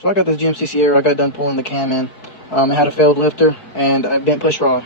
So I got this GMC Sierra. I got done pulling the cam in. It had a failed lifter and a bent push rod.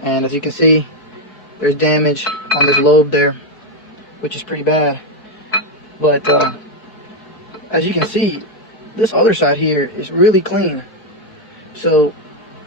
And as you can see, there's damage on this lobe there, which is pretty bad. But as you can see, this other side here is really clean. So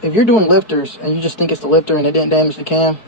if you're doing lifters and you just think it's the lifter and it didn't damage the cam,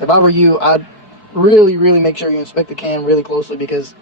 if I were you, I'd really make sure you inspect the cam really closely, because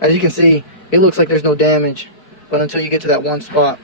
as you can see, it looks like there's no damage, but until you get to that one spot.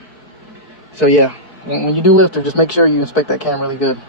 So yeah, when you do lifter, just make sure you inspect that cam really good.